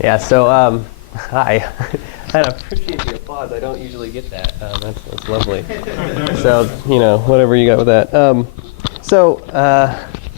Yeah, so, hi. I appreciate the applause. I don't usually get that. That's lovely. So, you know, whatever you got with that.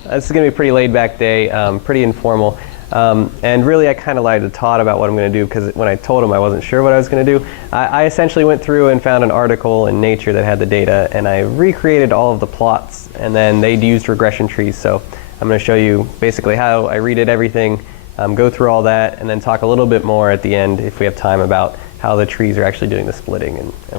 This is going to be a pretty laid-back day, pretty informal. And really, I kind of lied to Todd about what I'm going to do, because when I told him I wasn't sure what I was going to do, I essentially went through and found an article in Nature that had the data, and I recreated all of the plots, and then they'd used regression trees. So I'm going to show you basically how I redid everything, go through all that, and then talk a little bit more at the end, if we have time, about how the trees are actually doing the splitting and a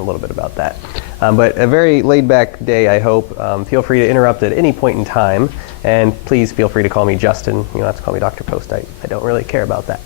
little bit about that. But a very laid-back day, I hope. Feel free to interrupt at any point in time, and please feel free to call me Justin. You don't have to call me Dr. Post. I don't really care about that.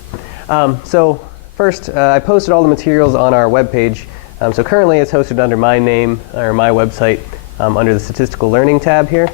So first, I posted all the materials on our webpage. So currently it's hosted under my name, or my website, under the Statistical Learning tab here.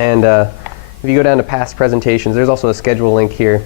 And if you go down to past presentations, there's also a schedule link here.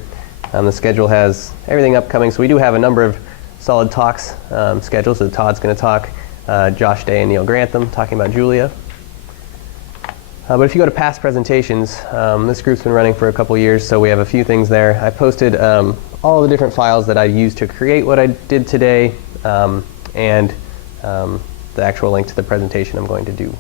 The schedule has everything upcoming. So we do have a number of solid talks scheduled. So Todd's going to talk, Josh Day and Neil Grantham talking about Julia. But if you go to past presentations, this group's been running for a couple years, so we have a few things there. I posted all the different files that I used to create what I did today, and the actual link to the presentation I'm going to do.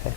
Okay.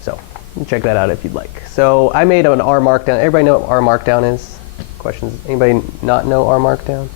So you can check that out if you'd like. So I made an R Markdown. Everybody know what R Markdown is? Questions? Anybody not know R Markdown?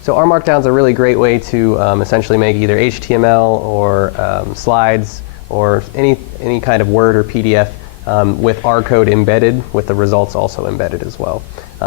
So R Markdown is a really great way to essentially make either HTML or slides or any kind of Word or PDF with R code embedded, with the results also embedded as well.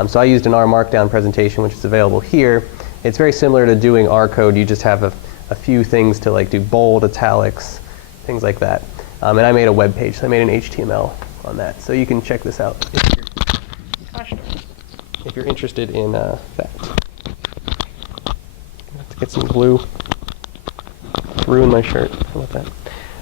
So I used an R Markdown presentation, which is available here. It's very similar to doing R code. You just have a few things to like do bold, italics, things like that. And I made a web page, so I made an HTML on that. So you can check this out if you're interested in that. Get some glue. Ruin my shirt. How about that?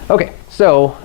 Okay, so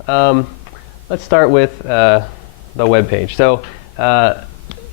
let's start with the web page. So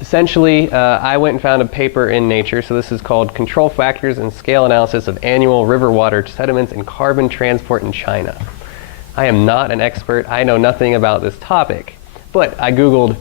essentially, I went and found a paper in Nature. So this is called Control Factors and Scale Analysis of Annual River Water Sediments and Carbon Transport in China. I am not an expert. I know nothing about this topic. But I Googled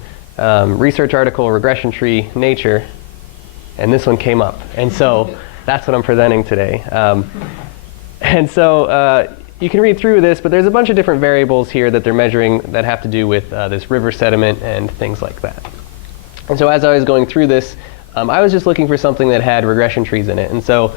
research article, regression tree, Nature, and this one came up. And so that's what I'm presenting today. And so you can read through this, but there's a bunch of different variables here that they're measuring that have to do with this river sediment and things like that. And so as I was going through this, I was just looking for something that had regression trees in it. And so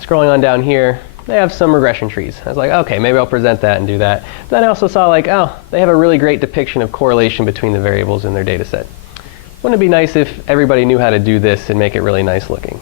scrolling on down here, they have some regression trees. I was like, okay, maybe I'll present that and do that. But then I also saw like, oh, they have a really great depiction of correlation between the variables in their data set. Wouldn't it be nice if everybody knew how to do this and make it really nice looking?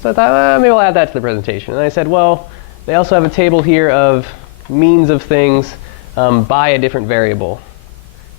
So I thought, maybe I'll add that to the presentation. And I said, well, they also have a table here of means of things by a different variable,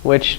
which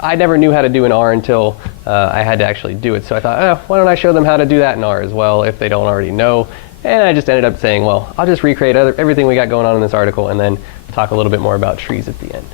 I never knew how to do in R until I had to actually do it. So I thought, oh, why don't I show them how to do that in R as well if they don't already know? And I just ended up saying, well, I'll just recreate everything we got going on in this article and then talk a little bit more about trees at the end.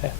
Okay.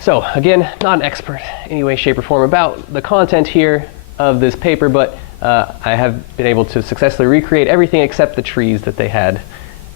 So again, not an expert in any way, shape, or form about the content here of this paper, but I have been able to successfully recreate everything except the trees that they had,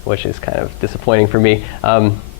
which is kind of disappointing for me.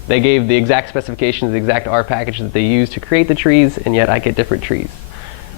They gave the exact specifications, the exact R package that they used to create the trees, and yet I get different trees.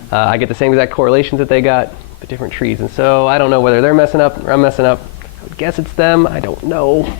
I get the same exact correlations that they got, but different trees. And so I don't know whether they're messing up or I'm messing up. I would guess it's them. I don't know.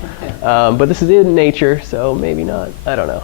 But this is in Nature, so maybe not. I don't know.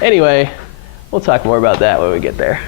Anyway, we'll talk more about that when we get there.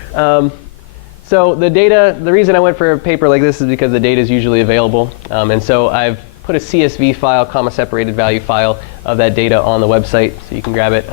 So the data, the reason I went for a paper like this is because the data is usually available. And so I've put a CSV file, comma separated value file of that data on the website. So you can grab it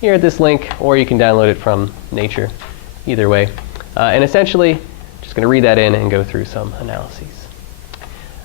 here at this link, or you can download it from Nature, either way. And essentially, just going to read that in and go through some analyses.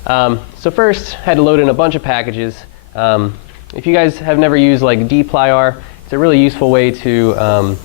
So first, I had to load in a bunch of packages. If you guys have never used like Ggplot, it's a really useful way to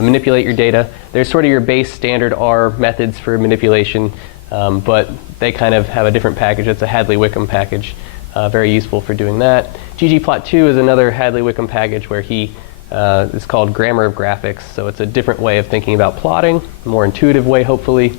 manipulate your data. There's sort of your base standard R methods for manipulation, but they kind of have a different package. It's a Hadley-Wickham package, very useful for doing that. Ggplot 2 is another Hadley-Wickham package where it's called Grammar of Graphics, so it's a different way of thinking about plotting, a more intuitive way, hopefully.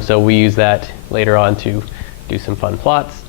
So we use that later on to do some fun plots.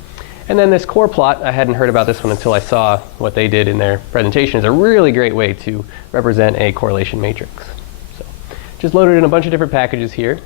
And then this core plot, I hadn't heard about this one until I saw what they did in their presentation. It's a really great way to represent a correlation matrix. So just loaded in a bunch of different packages here.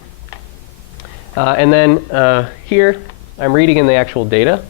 And then here, I'm reading in the actual data.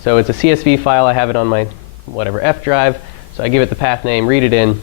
So it's a CSV file. I have it on my whatever F drive. So I give it the path name, read it in.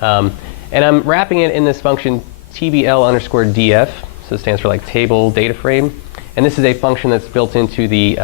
And I'm wrapping it in this function tbl_df. So it stands for like table data frame. And this is a function that's built into the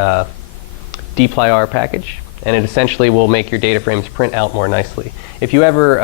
dplyr package. And it essentially will make your data frames print out more nicely. If you ever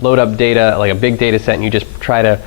load up data, like a big data set, and you just try to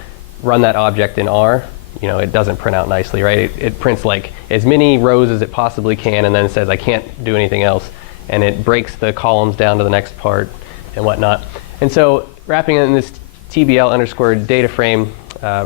run that object in R, you know, it doesn't print out nicely, right? It prints like as many rows as it possibly can, and then it says, I can't do anything else. And it breaks the columns down to the next part and whatnot. And so wrapping it in this tbl_data frame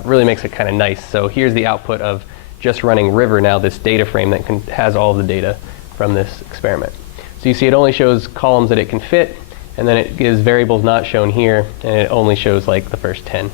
really makes it kind of nice. So here's the output of just running river now, this data frame that has all of the data from this experiment. So you see it only shows columns that it can fit, and then it gives variables not shown here, and it only shows like the first 10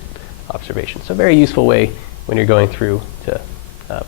observations. So a very useful way when you're going through to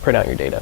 print out your data.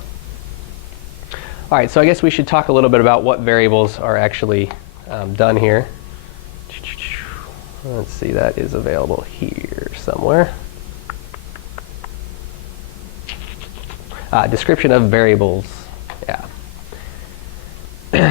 All right, so I guess we should talk a little bit about what variables are actually done here. Let's see, that is available here somewhere. Description of variables, yeah.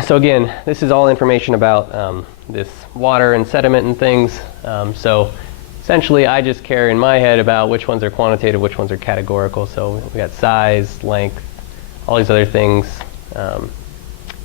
So again, this is all information about this water and sediment and things. So essentially, I just care in my head about which ones are quantitative, which ones are categorical. So we got size, length, all these other things.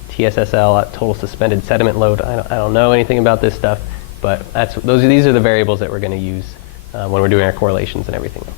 TSSL, total suspended sediment load. I don't know anything about this stuff, but these are the variables that we're going to use when we're doing our correlations and everything else.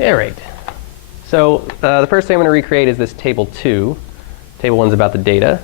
All right. So the first thing I'm going to recreate is this table 2. Table 1 is about the data.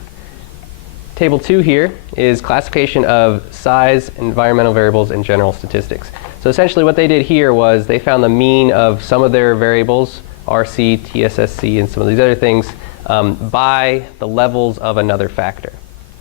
Table 2 here is classification of size, environmental variables, and general statistics. So essentially what they did here was they found the mean of some of their variables, RC, TSSC, and some of these other things, by the levels of another factor.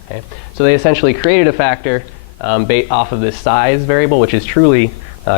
Okay? So they essentially created a factor off of this size variable, which is truly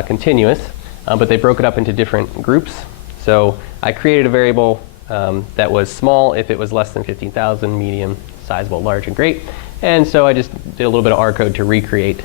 continuous, but they broke it up into different groups. So I created a variable that was small if it was less than 15,000, medium, sizable, large, and great. And so I just did a little bit of R code to recreate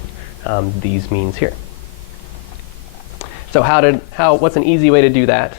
these means here. So what's an easy way to do that?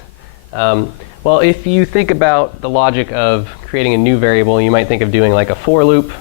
Well, if you think about the logic of creating a new variable, you might think of doing like a for loop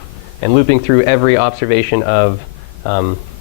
and looping through every observation of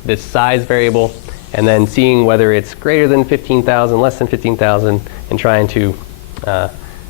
this size variable, and then seeing whether it's greater than 15,000, less than 15,000, and trying to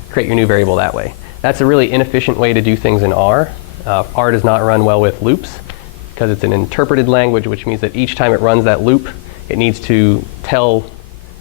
create your new variable that way. That's a really inefficient way to do things in R. R does not run well with loops because it's an interpreted language, which means that each time it runs that loop, it needs to tell,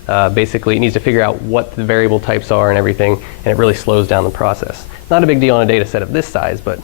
basically, it needs to figure out what the variable types are and everything, and it really slows down the process. Not a big deal on a data set of this size, but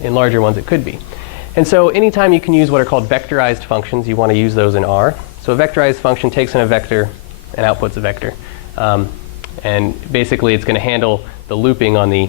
in larger ones it could be. And so anytime you can use what are called vectorized functions, you want to use those in R. So a vectorized function takes in a vector and outputs a vector. And basically it's going to handle the looping on the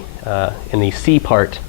in the C part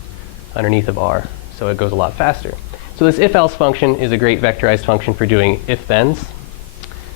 underneath of R, so it goes a lot faster. So this if-else function is a great vectorized function for doing if-thens.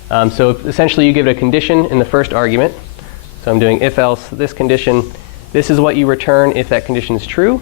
So essentially you give it a condition in the first argument. So I'm doing if-else this condition. This is what you return if that condition is true.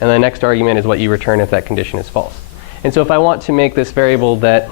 And the next argument is what you return if that condition is false. And so if I want to make this variable that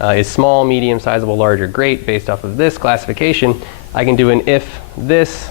is small, medium, sizable, large, or great based off of this classification, I can do an if this,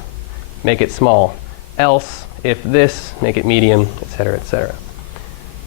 make it small, else if this, make it medium, etc., etc.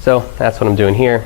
So that's what I'm doing here.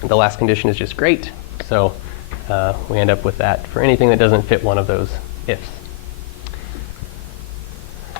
The last condition is just great, so we end up with that for anything that doesn't fit one of those ifs.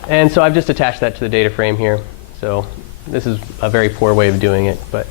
And so I've just attached that to the data frame here. So this is a very poor way of doing it, but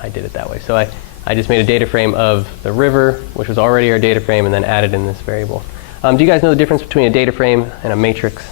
I did it that way. So I just made a data frame of the river, which was already our data frame, and then added in this variable. Do you guys know the difference between a data frame and a matrix?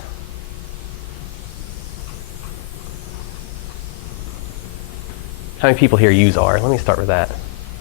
How many people here use R? Let me start with that.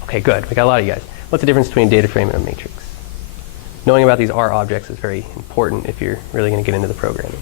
Okay, good. We got a lot of you guys. What's the difference between a data frame and a matrix? Knowing about these R objects is very important if you're really going to get into the programming.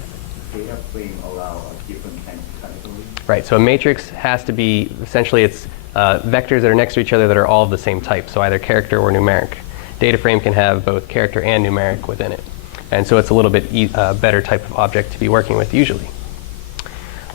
Data frame allow a different kind of category. Right. So a matrix has to be, essentially it's vectors that are next to each other that are all of the same type, so either character or numeric. Data frame can have both character and numeric within it. And so it's a little bit better type of object to be working with usually.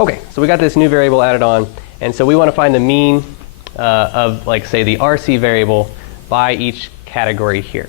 Okay, so we got this new variable added on, and so we want to find the mean of, like, say, the RC variable by each category here.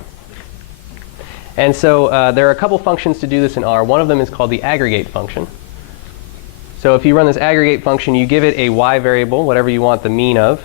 And so there are a couple functions to do this in R. One of them is called the aggregate function. So if you run this aggregate function, you give it a y variable, whatever you want the mean of.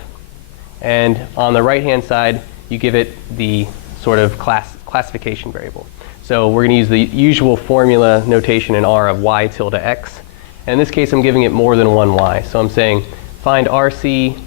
And on the right-hand side, you give it the sort of classification variable. So we're going to use the usual formula notation in R of y tilde x. And in this case, I'm giving it more than one y. So I'm saying find RC,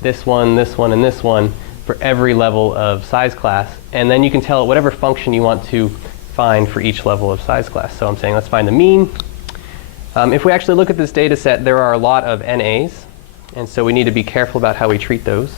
this one, and this one for every level of size class. And then you can tell it whatever function you want to find for each level of size class. So I'm saying let's find the mean. If we actually look at this data set, there are a lot of NAs. And so we need to be careful about how we treat those.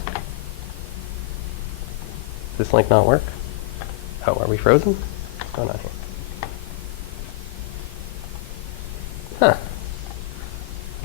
Does this link not work? Oh, are we frozen? What's going on here? Huh.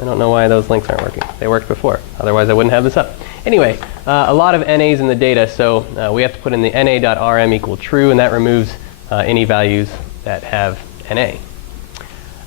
I don't know why those links aren't working. They worked before. Otherwise, I wouldn't have this up. Anyway, a lot of NAs in the data, so we have to put in the na.rm equal true, and that removes any values that have NA.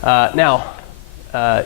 Now,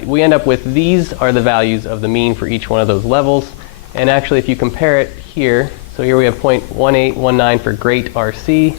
we end up with these are the values of the mean for each one of those levels. And actually, if you compare it here, so here we have 0.1819 for great RC.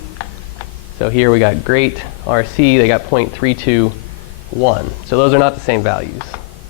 So here we got great RC, they got 0.321. So those are not the same values,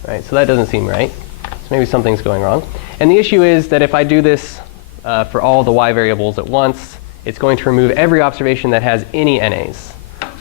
right? So that doesn't seem right. So maybe something's going wrong. And the issue is that if I do this for all the y variables at once, it's going to remove every observation that has any NAs.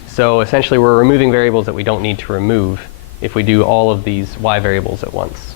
So essentially, we're removing variables that we don't need to remove if we do all of these y variables at once.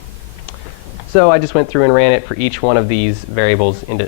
So I just went through and ran it for each one of these variables into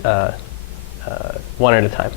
one at a time.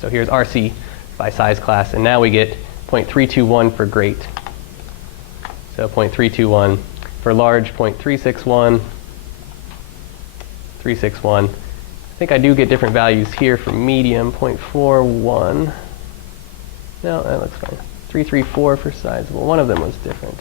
So here's RC by size class, and now we get 0.321 for great. So 0.321 for large, 0.361, 361. I think I do get different values here for medium, 0.41. No, that looks fine. 334 for sizable. One of them was different.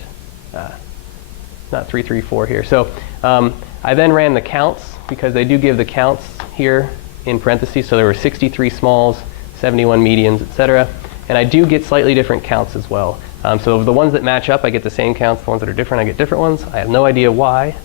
Not 334 here. So I then ran the counts, because they do give the counts here in parentheses. So there were 63 smalls, 71 mediums, etc. And I do get slightly different counts as well. So the ones that match up, I get the same counts. The ones that are different, I get different ones. I have no idea why,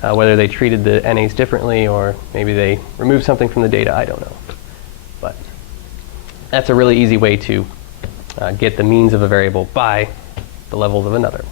whether they treated the NAs differently or maybe they removed something from the data. I don't know. But that's a really easy way to get the means of a variable by the levels of another.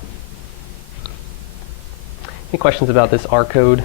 Any questions about this R code?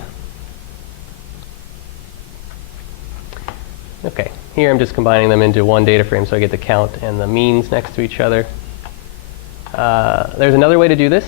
OK, here I'm just combining them into one data frame so I get the count and the means next to each other. There's another way to do this.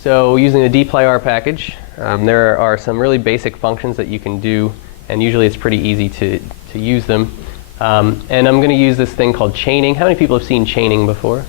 So using the dplyr package, there are some really basic functions that you can do, and usually it's pretty easy to use them. And I'm going to use this thing called chaining. How many people have seen chaining before?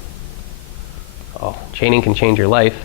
Oh, chaining can change your life.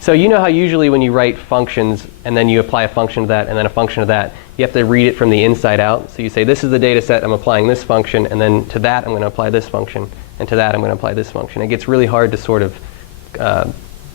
So you know how usually when you write functions and then you apply a function to that and then a function to that, you have to read it from the inside out. So you say, this is the data set, I'm applying this function, and then to that I'm going to apply this function, and to that I'm going to apply this function. It gets really hard to sort of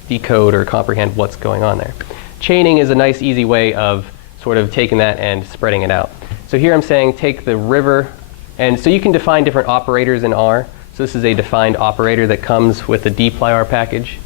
decode or comprehend what's going on there. Chaining is a nice, easy way of sort of taking that and spreading it out. So here I'm saying take the river, and so you can define different operators in R. So this is a defined operator that comes with the dplyr package.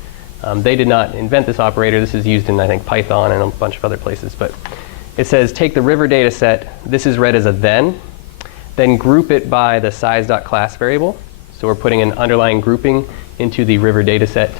They did not invent this operator. This is used in, I think, Python and a bunch of other places. But it says take the river data set. This is read as a then group it by the size.class variable. So we're putting an underlying grouping into the river data set.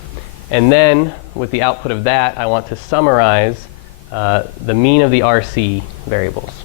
And then with the output of that, I want to summarize the mean of the RC variables.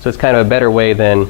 So it's kind of a better way than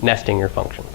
nesting your functions.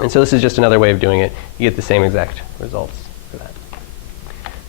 And so this is just another way of doing it. You get the same exact results for that.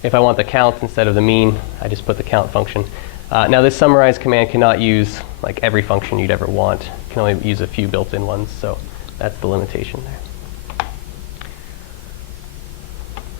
If I want the count instead of the mean, I just put the count function. Now this summarize command cannot use like every function you'd ever want. It can only use a few built-in ones, so that's the limitation there.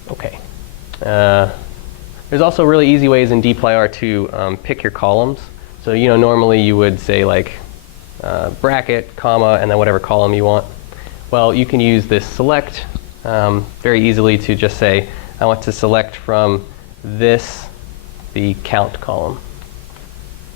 OK. There's also really easy ways in dplyr to pick your columns. So normally you would say like bracket, comma, and then whatever column you want. Well, you can use this select very easily to just say, I want to select from this the count column.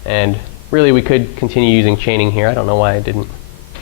And really, we could continue using chaining here. I don't know why I didn't.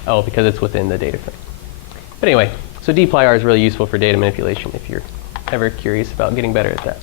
Oh, because it's within the data frame. But anyway, so dplyr is really useful for data manipulation if you're ever curious about getting better at that.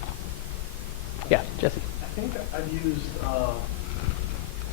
Yeah, Jesse. I think I've used,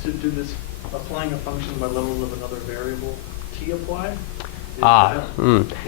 to do this applying a function by level of another variable, tapply?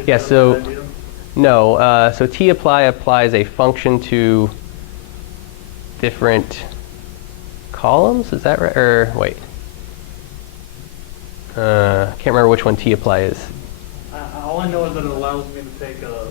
Yeah, so no, so tapply applies a function to different columns, is that right? Or wait. I can't remember which one tapply is. All I know is that it allows me to take a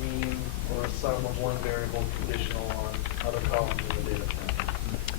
mean or a sum of one variable conditional on other columns in the data set.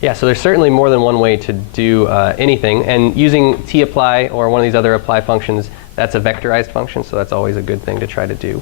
Yeah, so there's certainly more than one way to do anything, and using tapply or one of these other apply functions, that's a vectorized function, so that's always a good thing to try to do.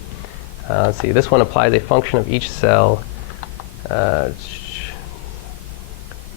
Let's see, this one applies a function of each cell.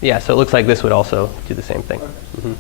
Yeah, so it looks like this would also do the same thing. Okay.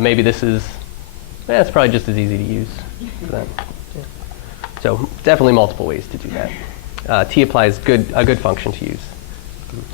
Maybe this is, it's probably just as easy to use for that. Yeah. So definitely multiple ways to do that. Tapply is a good function to use.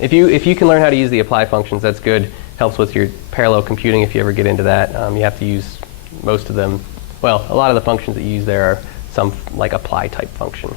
If you can learn how to use the apply functions, that's good. Helps with your parallel computing if you ever get into that. You have to use most of them. Well, a lot of the functions that you use there are some like apply type function.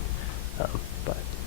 But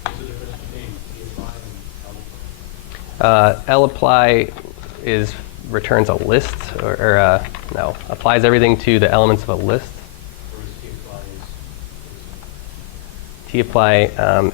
What's the difference between tapply and lapply returns a list, or no, applies everything to the elements of a list. Tapply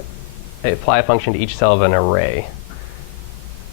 apply a function to each cell of an array.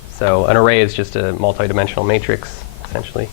So an array is just a multi-dimensional matrix, essentially.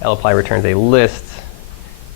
Lapply returns a list,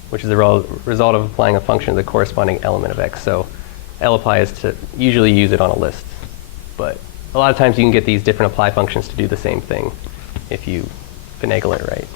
which is the result of applying a function to the corresponding element of X. So lapply is to usually use it on a list. But a lot of times you can get these different apply functions to do the same thing if you finagle it right.